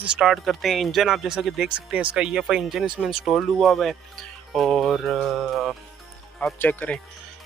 से स्टार्ट करते हैं। इंजन आप जैसा कि देख सकते हैं, इसका EFI इंजन इसमें इंस्टॉल हुआ है और आप चेक करें।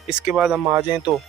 इसके बाद हम आ जाएँ तो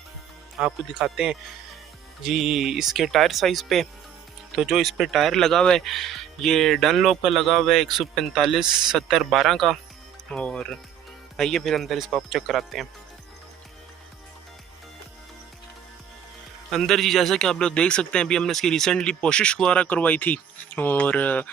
आपको दिखाते हैं जी इसके टायर साइज़ पे। तो जो इस पे टायर लगा हुआ है ये डनलॉप का लगा हुआ है 145/70/12 का। और आइए फिर अंदर इसको आप चेक कराते हैं। अंदर जी जैसा कि आप लोग देख सकते हैं, अभी हमने इसकी रिसेंटली पॉलिश वगैरह करवाई थी और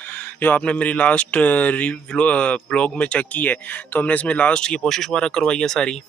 जो आपने मेरी लास्ट ब्लॉग में चेक की है तो हमने इसमें लास्ट की पॉलिश वगैरह करवाई है सारी।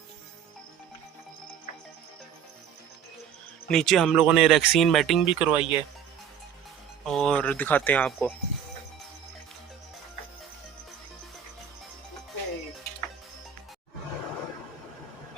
नीचे हम लोगों ने रेक्सीन मैटिंग भी करवाई है और दिखाते हैं आपको।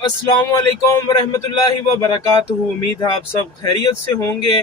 अस्सलाम वालेकुम रहमतुल्लाहि व बरकातुहू। उम्मीद है आप सब खैरियत से होंगे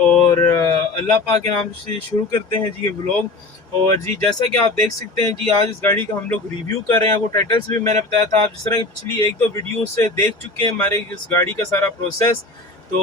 और अल्लाह पाक के नाम से शुरू करते हैं जी ये व्लॉग। और जी जैसा कि आप देख सकते हैं जी आज इस गाड़ी का हम लोग रिव्यू कर रहे हैं। वो टाइटल्स भी मैंने बताया था, आप जिस तरह की पिछली 1-2 वीडियो से देख चुके हैं हमारे इस गाड़ी का सारा प्रोसेस। तो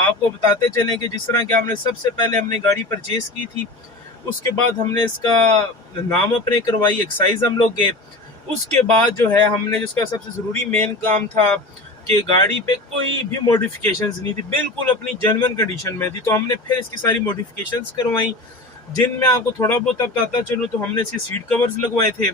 आपको बताते चलें कि जिस तरह कि हमने सबसे पहले हमने गाड़ी परचेज़ की थी, उसके बाद हमने इसका नाम अपने करवाई, एक्साइज हम लोग गए। उसके बाद जो है हमने जिसका सबसे ज़रूरी मेन काम था कि गाड़ी पे कोई भी मॉडिफिकेशंस नहीं थी, बिल्कुल अपनी जेन्युइन कंडीशन में थी। तो हमने फिर इसकी सारी मॉडिफिकेशंस करवाई, जिनमें आपको थोड़ा बहुत अब बताता चलूँ तो हमने इसके सीट कवर्स लगवाए थे,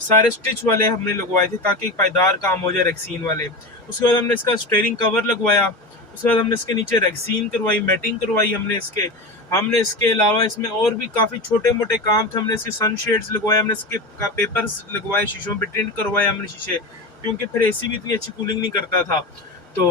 सारे स्टिच वाले हमने लगवाए थे ताकि पायदार काम हो जाए रेक्सीन वाले। उसके बाद हमने इसका स्टीयरिंग कवर लगवाया, उसके बाद हमने इसके नीचे रेक्सीन करवाई, मैटिंग करवाई हमने इसके अलावा इसमें और भी काफ़ी छोटे मोटे काम थे। हमने इसके सनशेड्स लगवाए, हमने इसके पेपर्स लगवाए, शीशों पे टिंट करवाए हमने शीशे, क्योंकि फिर एसी भी इतनी अच्छी कूलिंग नहीं करता था। तो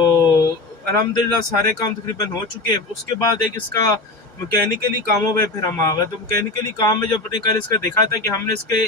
अल्हम्दुलिल्लाह सारे काम तकरीबन हो चुके हैं। उसके बाद एक इसका मैकेनिकली कामों पे फिर हम आ गए। तो मैकेनिकली काम में जब अपने कल इसका देखा था कि हमने इसके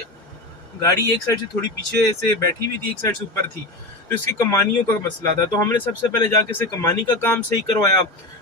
गाड़ी एक साइड से थोड़ी पीछे से बैठी हुई थी, एक साइड से ऊपर थी, तो इसकी कमानियों का मसला था। तो हमने सबसे पहले जाके इसे कमानी का काम सही करवाया,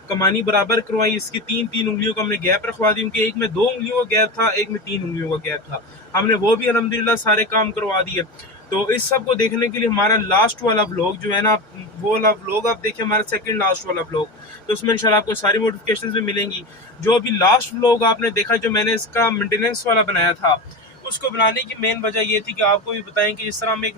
कमानी बराबर करवाई। इसकी 3-3 उंगलियों का हमने गैप रखवा दी, क्योंकि एक में 2 उंगलियों का गैप था, एक में 3 उंगलियों का गैप था। हमने वो भी अल्हम्दुलिल्लाह सारे काम करवा दिए। तो इस सब को देखने के लिए हमारा लास्ट वाला व्लॉग जो है ना, वो वाला व्लॉग आप देखिए, हमारा सेकंड लास्ट वाला व्लॉग। तो उसमें इंशाल्लाह आपको सारी नोटिफिकेशंस भी मिलेंगी। जो अभी लास्ट व्लॉग आपने देखा जो मैंने इसका मेंटेनेंस वाला बनाया था, उसको बनाने की मेन वजह ये थी कि आपको भी बताएं कि जिस तरह हम एक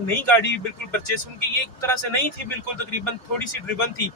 नई गाड़ी बिल्कुल परचेस, उनकी ये एक तरह से नहीं थी बिल्कुल, तकरीबन थोड़ी सी ड्रिबन थी,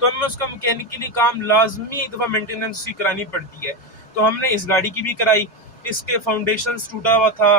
तो हमें उसका मैकेनिकली काम लाजमी एक दफ़ा मेंटेनेंस उसकी करानी पड़ती है। तो हमने इस गाड़ी की भी कराई। इसके फाउंडेशन टूटा हुआ था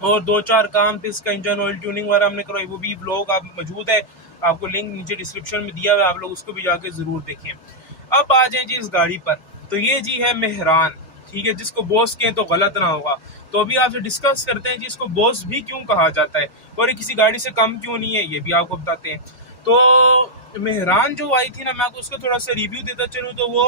और 2-4 काम थे, इसका इंजन ऑयल ट्यूनिंग वगैरह हमने करवाई। वो भी ब्लॉग आप मौजूद है, आपको लिंक नीचे डिस्क्रिप्शन में दिया हुआ है, आप लोग उसको भी जाके ज़रूर देखें। अब आ जाए जी इस गाड़ी पर। तो ये जी है मेहरान, ठीक है, जिसको बॉस कहें तो गलत ना होगा। तो अभी आपसे डिस्कस करते हैं जी इसको बॉस भी क्यों कहा जाता है और ये किसी गाड़ी से कम क्यों नहीं है, ये भी आपको बताते हैं। तो मेहरान जो आई थी ना, मैं आपको उसका थोड़ा सा रिव्यू देता चलूँ तो वो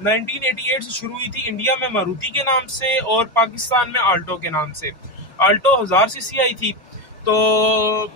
1988 से शुरू हुई थी। इंडिया में मारुति के नाम से और पाकिस्तान में आल्टो के नाम से। आल्टो 1000 सीसी आई थी, तो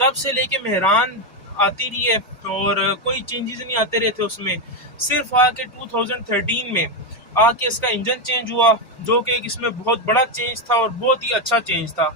तब से लेके मेहरान आती रही है और कोई चेंजेस नहीं आते रहे थे उसमें। सिर्फ आके 2013 में आके इसका इंजन चेंज हुआ, जो कि इसमें बहुत बड़ा चेंज था और बहुत ही अच्छा चेंज था।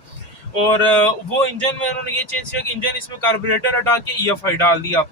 और वो इंजन में उन्होंने ये चेंज किया कि इंजन इसमें कार्बोरेटर हटा के EFI डाल दिया,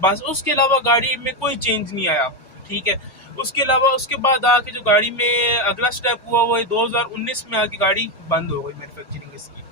बस। उसके अलावा गाड़ी में कोई चेंज नहीं आया, ठीक है। उसके अलावा उसके बाद आके जो गाड़ी में अगला स्टेप हुआ वो 2019 में आके गाड़ी बंद हो गई मैन्युफैक्चरिंग इसकी।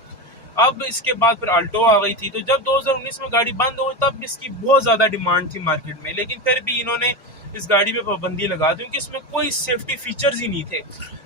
अब इसके बाद फिर अल्टो आ गई थी। तो जब 2019 में गाड़ी बंद हो गई तब इसकी बहुत ज़्यादा डिमांड थी मार्केट में, लेकिन फिर भी इन्होंने इस गाड़ी पे पाबंदी लगा दी, क्योंकि इसमें कोई सेफ्टी फीचर्स ही नहीं थे,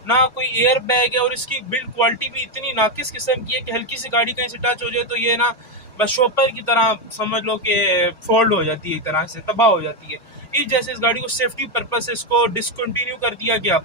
ना कोई एयर बैग है, और इसकी बिल्ड क्वालिटी भी इतनी नाकिस किस्म की है कि हल्की सी गाड़ी कहीं से टच हो जाए तो ये ना बस शॉपर की तरह समझ लो कि फोल्ड हो जाती है, एक तरह से तबाह हो जाती है। इस जैसे इस गाड़ी को सेफ्टी पर्पज से इसको डिसकंटिन्यू कर दिया गया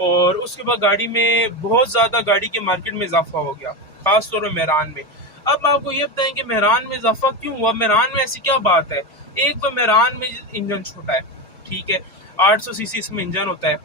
और उसके बाद गाड़ी में बहुत ज़्यादा गाड़ी के मार्केट में इजाफा हो गया, खास तौर पर मेहरान में। अब आपको ये बताएं कि मेहरान में इजाफा क्यों हुआ, मेहरान में ऐसी क्या बात है। एक तो मेहरान में इंजन छोटा है, ठीक है, 800 सीसी इसमें इंजन होता है,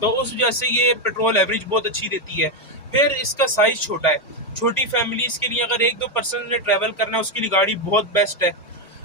तो उस वजह से ये पेट्रोल एवरेज बहुत अच्छी देती है। फिर इसका साइज छोटा है, छोटी फैमिलीज के लिए अगर 1-2 पर्सन ने ट्रैवल करना है उसके लिए गाड़ी बहुत बेस्ट है।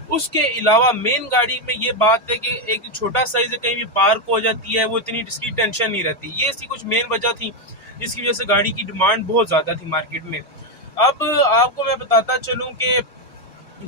उसके अलावा मेन गाड़ी में ये बात है कि एक छोटा साइज है, कहीं भी पार्क हो जाती है, वो इतनी इसकी टेंशन नहीं रहती। ये ऐसी कुछ मेन वजह थी जिसकी वजह से गाड़ी की डिमांड बहुत ज़्यादा थी मार्केट में। अब आपको मैं बताता चलूँ कि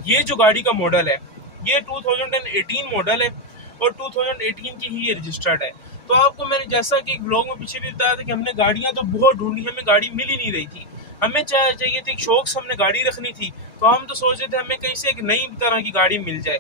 ये जो गाड़ी का मॉडल है ये 2018 मॉडल है और 2018 की ही ये रजिस्टर्ड है। तो आपको मैंने जैसा कि एक ब्लॉग में पीछे भी बताया था कि हमने गाड़ियां तो बहुत ढूंढी, हमें गाड़ी मिल ही नहीं रही थी। हमें चाहिए थी, एक शौक से हमने गाड़ी रखनी थी, तो हम तो सोच रहे थे हमें कहीं से एक नई तरह की गाड़ी मिल जाए।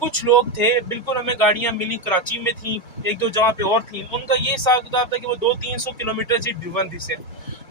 कुछ लोग थे, बिल्कुल हमें गाड़ियां मिली, कराची में थी, एक दो जगह पे और थी, उनका ये हिसाब किताब था कि वो 200-300 किलोमीटर से ड्रिवन थी सिर्फ।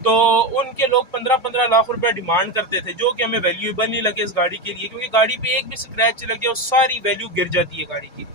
तो उनके लोग 15-15 लाख रुपए डिमांड करते थे, जो कि हमें वैल्यूएबल नहीं लगे इस गाड़ी के लिए, क्योंकि गाड़ी पे एक भी स्क्रैच लग गया और सारी वैल्यू गिर जाती है गाड़ी की।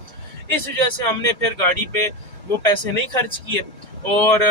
इस वजह से हमने फिर गाड़ी पे वो पैसे नहीं खर्च किए। और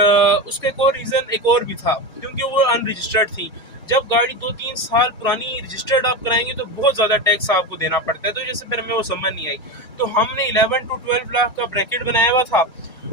उसका एक और रीज़न एक और भी था, क्योंकि वो अनरजिस्टर्ड थी। जब गाड़ी 2-3 साल पुरानी रजिस्टर्ड आप कराएंगे तो बहुत ज़्यादा टैक्स आपको देना पड़ता है, तो जैसे फिर हमें वो समझ नहीं आई। तो हमने 11 to 12 लाख का ब्रैकेट बनाया हुआ था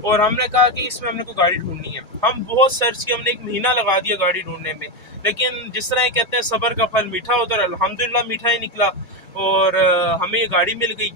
और हमने कहा कि इसमें हमने को गाड़ी ढूंढनी है। हम बहुत सर्च किया, हमने 1 महीना लगा दिया गाड़ी ढूंढने में, लेकिन जिस तरह कहते हैं सब्र का फल मीठा होता है, अल्हम्दुलिल्लाह मीठा ही निकला और हमें ये गाड़ी मिल गई।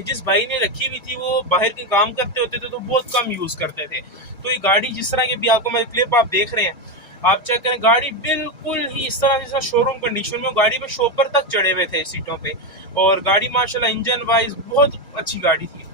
जिस भाई ने रखी हुई थी वो बाहर के काम करते होते थे, तो बहुत कम यूज़ करते थे। तो ये गाड़ी जिस तरह की भी आपको मैं क्लिप आप देख रहे हैं, आप चेक करें, गाड़ी बिल्कुल ही इस तरह जैसा शोरूम कंडीशन में, गाड़ी में शॉपर तक चढ़े हुए थे सीटों पे, और गाड़ी माशाल्लाह इंजन वाइज बहुत अच्छी गाड़ी थी।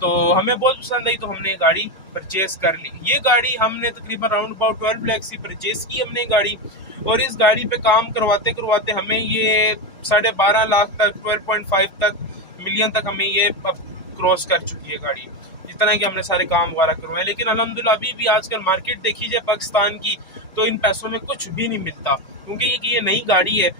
तो हमें बहुत पसंद आई, तो हमने गाड़ी परचेज कर ली। ये गाड़ी हमने तकरीबन राउंड अबाउट 12 लाख से परचेज की हमने गाड़ी, और इस गाड़ी पे काम करवाते करवाते हमें ये 12.5 लाख तक, 12.5 तक मिलियन तक हमें ये अब क्रॉस कर चुकी है गाड़ी, जिस तरह कि हमने सारे काम वगैरह करवाए। लेकिन अल्हम्दुलिल्लाह अभी भी आजकल मार्केट देखी जाए पाकिस्तान की, तो इन पैसों में कुछ भी नहीं मिलता, क्योंकि ये नई गाड़ी है।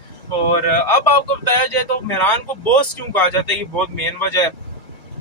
और अब आपको बताया जाए तो मेहरान को बॉस क्यों कहा जाता है, ये बहुत मेन वजह है।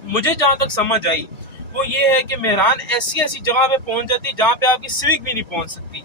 मुझे जहाँ तक समझ आई वो ये है कि मेहरान ऐसी ऐसी जगह पे पहुंच जाती है जहाँ पे आपकी सिविक भी नहीं पहुंच सकती।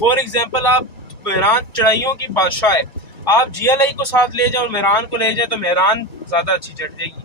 फॉर एग्जाम्पल, आप मेहरान चढ़ाइयों की बादशाह है, आप GLI को साथ ले जाओ और मेहरान को ले जाए तो मेहरान ज़्यादा अच्छी चढ़ जाएगी।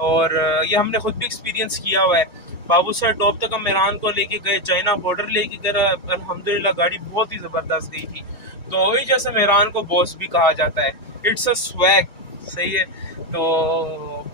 और ये हमने खुद भी एक्सपीरियंस किया हुआ है। बाबू सर टॉप तक हम मेहरान को लेके गए, चाइना बॉर्डर लेके गए, अल्हम्दुलिल्लाह गाड़ी बहुत ही ज़बरदस्त गई थी। तो इस जैसे मेहरान को बॉस भी कहा जाता है, इट्स अ स्वैग, सही है। तो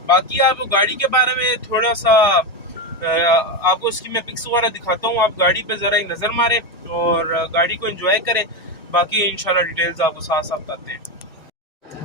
बाकी आप गाड़ी के बारे में थोड़ा सा आपको इसकी मैं पिक्स वगैरह दिखाता हूँ, आप गाड़ी पे ज़रा एक नज़र मारें और गाड़ी को एंजॉय करें। बाकी इंशाल्लाह डिटेल्स आपको साथ साथ बताते हैं।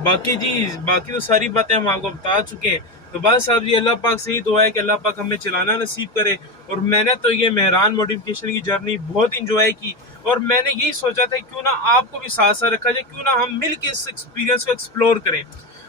बाकी तो सारी बातें हम आपको बता चुके हैं। तो बस अब ये अल्लाह पाक से ही दुआ है कि अल्लाह पाक हमें चलाना नसीब करे। और मैंने तो ये मेहरान मॉडिफिकेशन की जर्नी बहुत इंजॉय की, और मैंने यही सोचा था क्यों ना आपको भी साथ साथ रखा जाए, क्यों ना हम मिल के इस एक्सपीरियंस को एक्सप्लोर करें।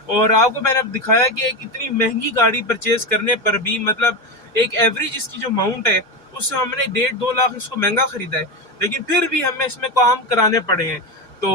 और आपको मैंने अब दिखाया कि एक इतनी महंगी गाड़ी परचेज करने पर भी, मतलब एक एवरेज इसकी जो अमाउंट है उससे हमने 1.5-2 लाख इसको महंगा खरीदा है, लेकिन फिर भी हमें इसमें काम कराने पड़े हैं। तो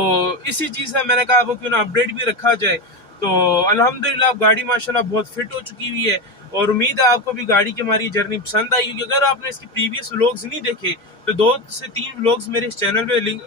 इसी चीज़ से मैंने कहा वो क्यों ना अपडेट भी रखा जाए। तो अल्हम्दुलिल्लाह गाड़ी माशाल्लाह बहुत फिट हो चुकी हुई है, और उम्मीद है आपको भी गाड़ी की हमारी जर्नी पसंद आई होगी। अगर आपने इसके प्रीवियस व्लॉग्स नहीं देखे तो 2 से 3 व्लॉग्स मेरे इस चैनल पे लिंक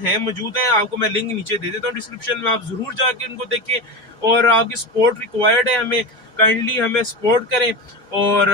हैं, मौजूद हैं, आपको मैं लिंक नीचे दे देता हूँ डिस्क्रिप्शन में, आप ज़रूर जाके उनको देखें। और आपकी सपोर्ट रिक्वायर्ड है, हमें काइंडली हमें सपोर्ट करें। और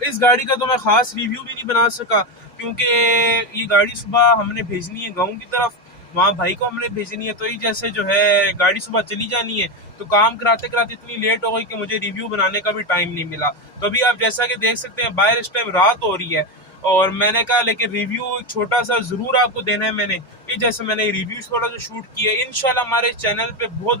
इस गाड़ी का तो मैं ख़ास रिव्यू भी नहीं बना सका, क्योंकि ये गाड़ी सुबह हमने भेजनी है गाँव की तरफ, वहाँ भाई को हमने भेजनी है, तो ये जैसे जो है गाड़ी सुबह चली जानी है, तो काम कराते कराते इतनी लेट हो गई कि मुझे रिव्यू बनाने का भी टाइम नहीं मिला। तो अभी आप जैसा कि देख सकते हैं बाहर इस टाइम रात हो रही है, और मैंने कहा लेकिन रिव्यू छोटा सा ज़रूर आपको देना है। मैंने ये जैसे मैंने रिव्यू थोड़ा सा शूट किया है। इंशाल्लाह हमारे चैनल पे बहुत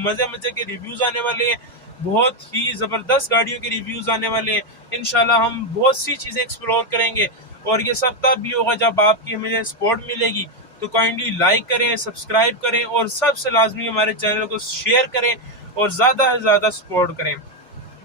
मज़े मज़े के रिव्यूज़ आने वाले हैं, बहुत ही ज़बरदस्त गाड़ियों के रिव्यूज़ आने वाले हैं। इंशाल्लाह हम बहुत सी चीज़ें एक्सप्लोर करेंगे, और ये सब तब भी होगा जब आपकी हमें सपोर्ट मिलेगी। तो काइंडली लाइक करें, सब्सक्राइब करें, और सबसे लाजमी हमारे चैनल को शेयर करें और ज़्यादा से ज़्यादा सपोर्ट करें।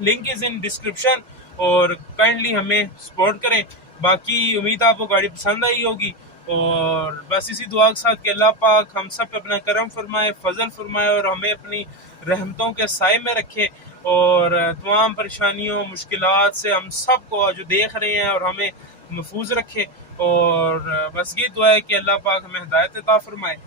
लिंक इज़ इन डिस्क्रिप्शन, और काइंडली हमें सपोर्ट करें। बाकी उम्मीद आपको गाड़ी पसंद आई होगी, और बस इसी दुआ के साथ कि अल्लाह पाक हम सब पे अपना करम फरमाए, फजल फरमाए, और हमें अपनी रहमतों के साए में रखे, और तमाम परेशानियों मुश्किलात से हम सब को जो देख रहे हैं और हमें महफूज रखे। और बस ये दुआ है कि अल्लाह पाक हमें हिदायत अता फरमाए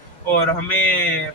और हमें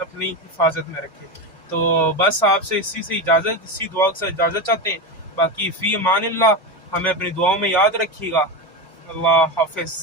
अपनी हिफाजत में रखे। तो बस आपसे इसी दुआ के साथ इजाज़त चाहते हैं। बाकी फ़ी अमानिल्लाह, हमें अपनी दुआओं में याद रखिएगा। अल्लाह हाफिज़।